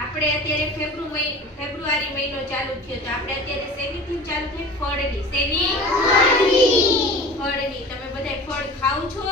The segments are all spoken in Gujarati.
આપણે અત્યારે ફેબ્રુઆરી મહિનો ચાલુ થયો તો આપણે અત્યારે શેનીથી ચાલુ થઈ ફળની શેની ફળની તમે બધા ફળ ખાવ છો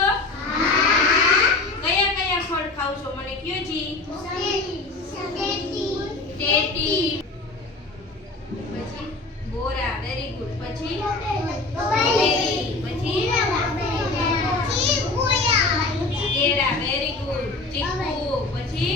કયા કયા ફળ ખાવ છો મને કયો જી ટેટી પછી બોરા વેરી ગુડ પછી સ્ટ્રોબેરી પછી કેળા વેરી ગુડ ચીકુ પછી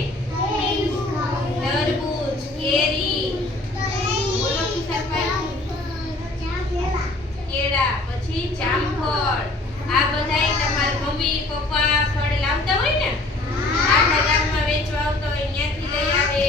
તરબૂચ કેરી બોલો કિશોરભાઈ કેળા પછી જામફળ આ બધાય તમારા મમ્મી પપ્પા ફળ લાવતા હોય ને આપણા ગામમાં વેચવા આવતા હોય ત્યાંથી લઈ આવે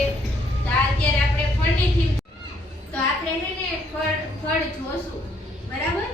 તો અત્યારે આપણે ફળની થીમ તો આપણે એને ફળ જોશું બરાબર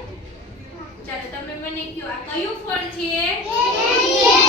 ચાલો તમે મને કહો આ કયું ફળ છે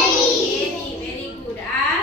કેરી વેરી ગુડ આ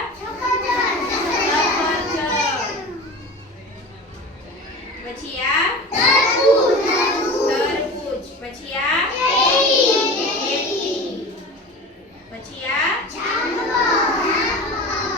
પછી આ તરબૂચ પછી આ કેરી પછી આ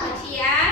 પછી આ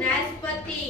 નાશપતિ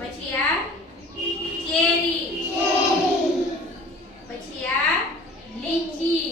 પછી આ ચેરી પછી આ લીચી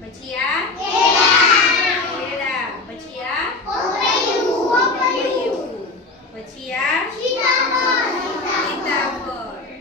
પછી આ કેળા પછી આ પછી આ સીતાફળ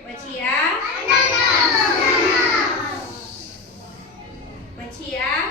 પછી આ પછી આ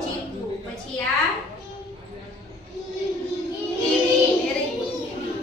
ચીકુ પછી આ કીવી વેરી ગુડ કીવી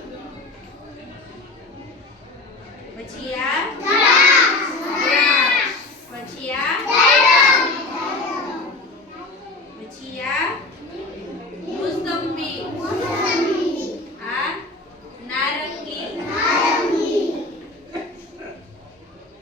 પછી આ પછી આ પછી આ મોસંબી આ નારંગી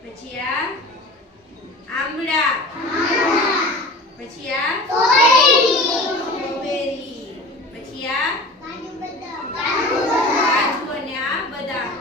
પછી આ આમળા પછી આ સ્ટ્રોબેરી પછી આ કાજુ અને આ બદામ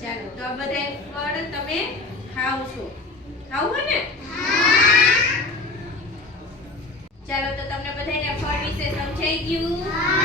ચાલો તો આ બધા ફળ તમે ખાવ છો ખાવું ને ચાલો તો તમને બધાને ફળ વિશે સમજાઈ ગયું